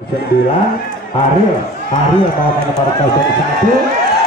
Ariel memakai nomor 01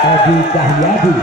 Edi Cahyadi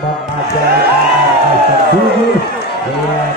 memakai nomor 07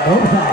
Norsa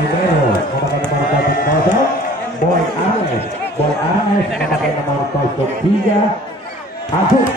Libero memakai nomor 00 Boy Arnes memakai nomor 03 Agung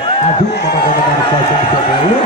memakai nomor 010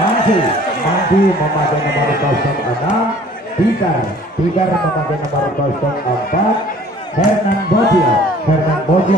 Mandi memakai nomor 06 Tigar memakai nomor 04 Hernan Bojil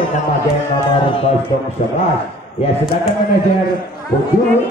memakai nomor 011. Ya, sedangkan manajer Bujul,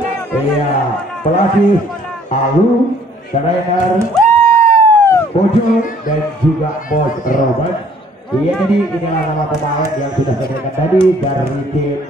pelatih Alu, trainer Bojil dan juga bos Robert. Iya, jadi inilah nama pemain yang sudah saya berikan tadi dari tim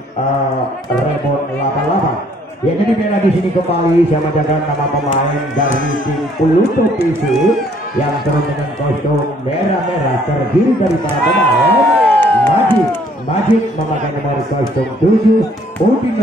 Rebon 88. Ya, jadi bila di sini kembali saya bacakan nama pemain dari tim Pluto PC yang turun dengan kostum merah-merah, terdiri dari para pemain Majid memakai nomor kostum 7, Udin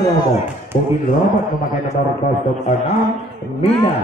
Robot memakai nomor kostum 6, Mina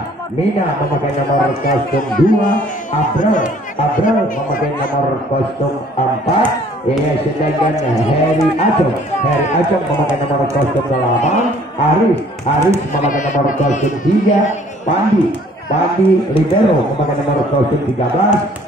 memakai nomor kostum 2, Abral memakai nomor kostum 4, sedangkan Harry Acong memakai nomor kostum 8, Aris memakai nomor kostum 3, Pandi Libero memakai nomor kostum 13,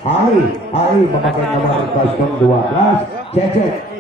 Ali memakai nomor kostum 12,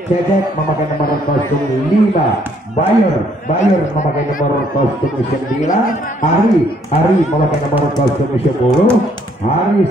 Cecek memakai nomor kostum 5, Bayer memakai nomor kostum 9, Ari memakai nomor kostum 10, Habis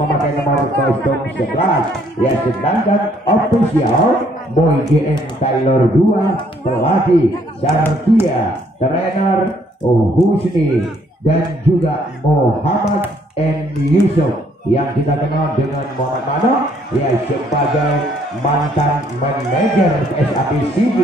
memakai nomor kostum 11. Ya, sedangkan official Boy GM Taylor 2, pelatih Sartia, trainer Husni dan juga Muhammad N. Yusuf yang kita kenal dengan Muhammad ya sebagai mantan manajer SAPCB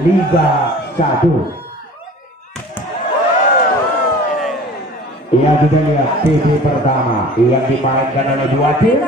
Liga 1. Ya, kita lihat TV pertama yang dimainkan oleh dua tim.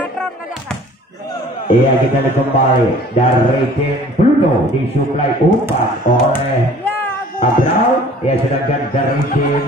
Iya, kita lihat kembali dari tim Pluto disuplai umpan oleh Abral, ya, sedangkan dari tim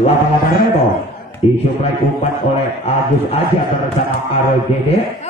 88 Rebo disuplai umpan oleh Agus Aja bersama Aro Gede.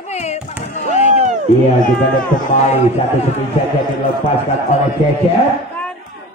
Iya, kita lihat kembali satu semisal yang dilepaskan oleh Cecep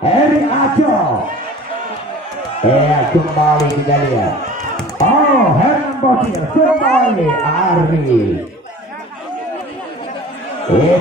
Harry Ajo. Kembali kita lihat Hernan Bocil kembali Ari.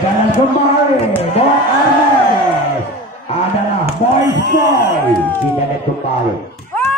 Dan kembali Boy Arnes adalah Boy. Kita lihat kembali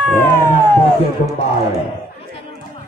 Hernan Bocil kembali.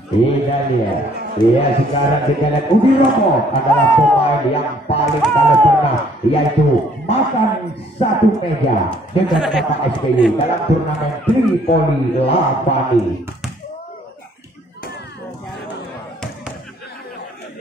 Kita lihat. Ya, sekarang kita lihat Udi Romo adalah pemain yang paling kali pernah, yaitu makan satu meja dengan Bapak SBY dalam turnamen Tripoli Lavani.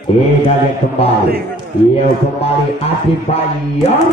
Kita lihat kembali. Iya, kembali Adi Bayor.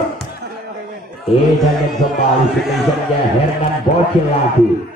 Kita lihat kembali semisalnya Hernan Bocil lagi.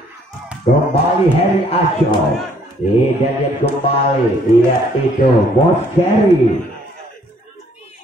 Kembali Harry Aco. Kita lihat kembali. Iya, itu Bos Kerry.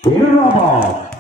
Ini Robot.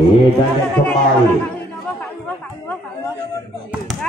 Kita lihat kembali.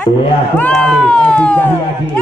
Iya, kembali Edi Cahyadi.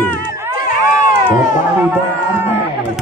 Kembali Boy Arnes.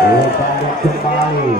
Kita lihat kembali.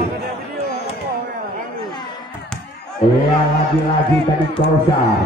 Iya, lagi-lagi tadi Kausar.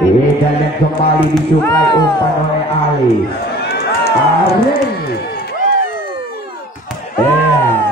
Kita lihat kembali disuplai umpan oleh Ali.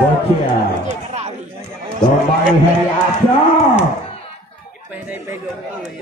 Bocil. Kembali Harry Acong.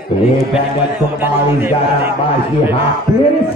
Kita lihat kembali sekarang masih Hafiz.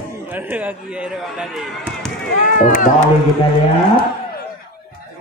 Kembali kita lihat.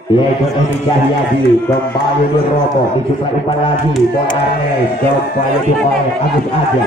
Yaitu Edi Cahyadi. Kembali di Robo. Disuplai umpan lagi. Boy Arnes. Kembali itu oleh Agus Aja.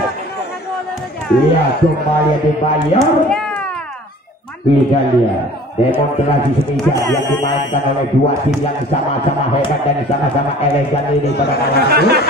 Iya, kembali dibayar. Kita lihat demonstrasi semisal yang dimainkan oleh dua tim yang sama-sama hebat dan sama-sama elegan ini pada malam ini.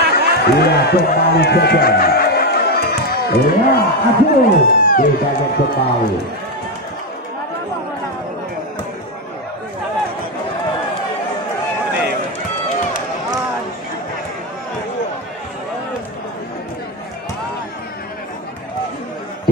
Iya, kembali saja. Iya, Agung. Kita lihat kembali.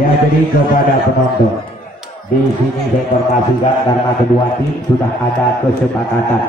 Ya, jadi kepada penonton Di sini saya informasikan karena kedua tim sudah ada kesepakatan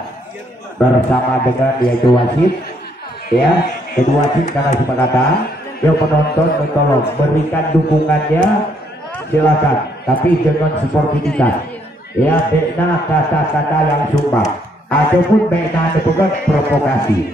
bersama dengan yaitu wasit, ya, kedua tim karena kesepakatan. Yang penonton tolong berikan dukungannya, silakan, tapi dengan sportivitas, ya, bekna kata-kata yang sumbang ataupun bekna bukan provokasi,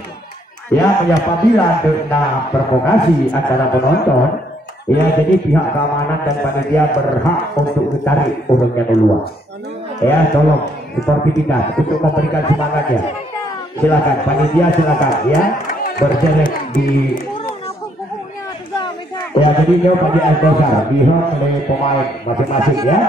ya, apabila bekna provokasi antara penonton, ya, jadi pihak keamanan dan panitia berhak untuk ditarik orangnya keluar, ya, tolong sportivitas untuk memberikan semangatnya, silakan panitia, silakan, ya, berjalan di, ya, jadi dia pada besar dihong oleh pemain masing-masing, ya,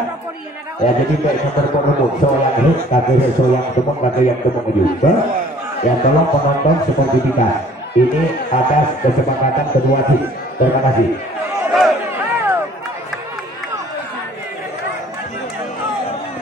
ya, jadi baiknya berperebut so yang hit kakek so yang tumuk kakek yang tumuk juga, ya, tolong penonton sportivitas ini atas kesepakatan kedua tim. Terima kasih.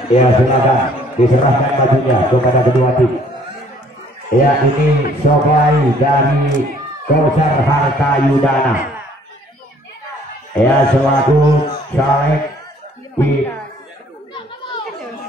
Ya, silakan diserahkan bajunya kepada kedua tim. Ya, ini supply dari Kausar Harta Yudana, ya, selaku caleg di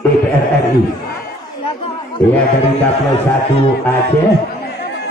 DPR RI, ya, dari Dapil 1 Aceh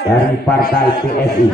dari Partai PSI.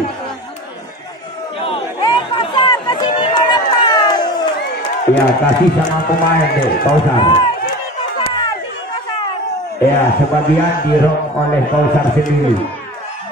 Ya, kasih sama pemain deh, Kausar. Ya, sebagian dirong oleh Kausar sendiri.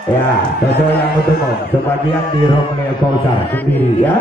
Ya, sesuai yang utama, sebagian dirong oleh Kausar sendiri, ya.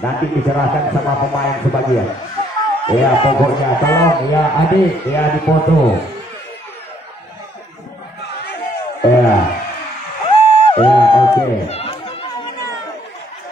Nanti diserahkan sama pemain sebagian. Ya, pokoknya tolong ya adik, ya, dipoto. Ya, ya, oke.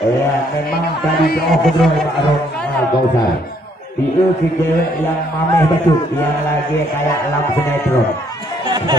Ya, memang tadi jauh kedua Pak Rom Kausar. Itu cewek yang mameh betul, yang lagi kayak lampu sinetron.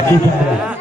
Bisa ya.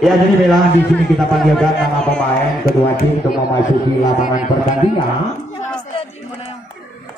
Ya, jadi memang di sini kita panggilkan nama pemain kedua tim untuk memasuki lapangan pertandingan.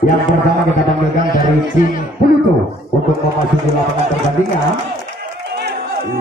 Yang pertama kita panggilkan dari tim Pluto untuk memasuki lapangan pertandingan.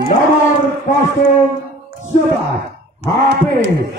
Nomor 011 Hafiz.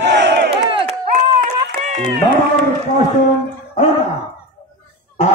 Nomor 06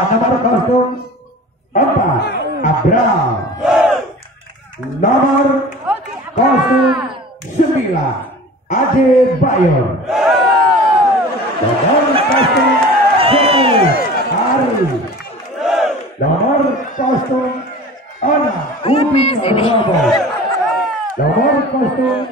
nomor 04 Abraham. Nomor 09 Ade Bayor. Nomor 10 Ari. Nomor 06 Udin Robo. Nomor 05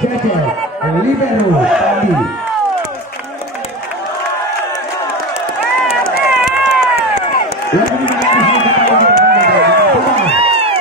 Cece Libero Tadi.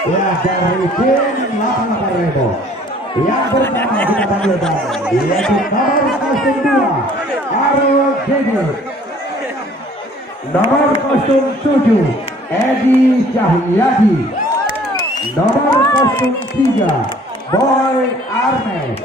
Ya, dari tim 88 Rebo. Yang pertama kita panggilkan yaitu nomor 02 Arul Geger. Nomor 07 Edi Cahyadi. Nomor 03 Boy Arnes.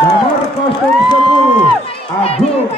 Nomor 010 Agung.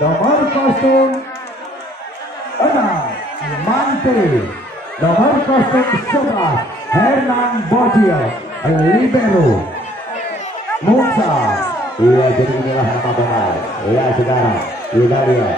Nomor 06 Mante. Nomor 011 Hernan Bodio Libero Musa. Iya, jadi inilah nama pemain. Iya, sekarang kita lihat.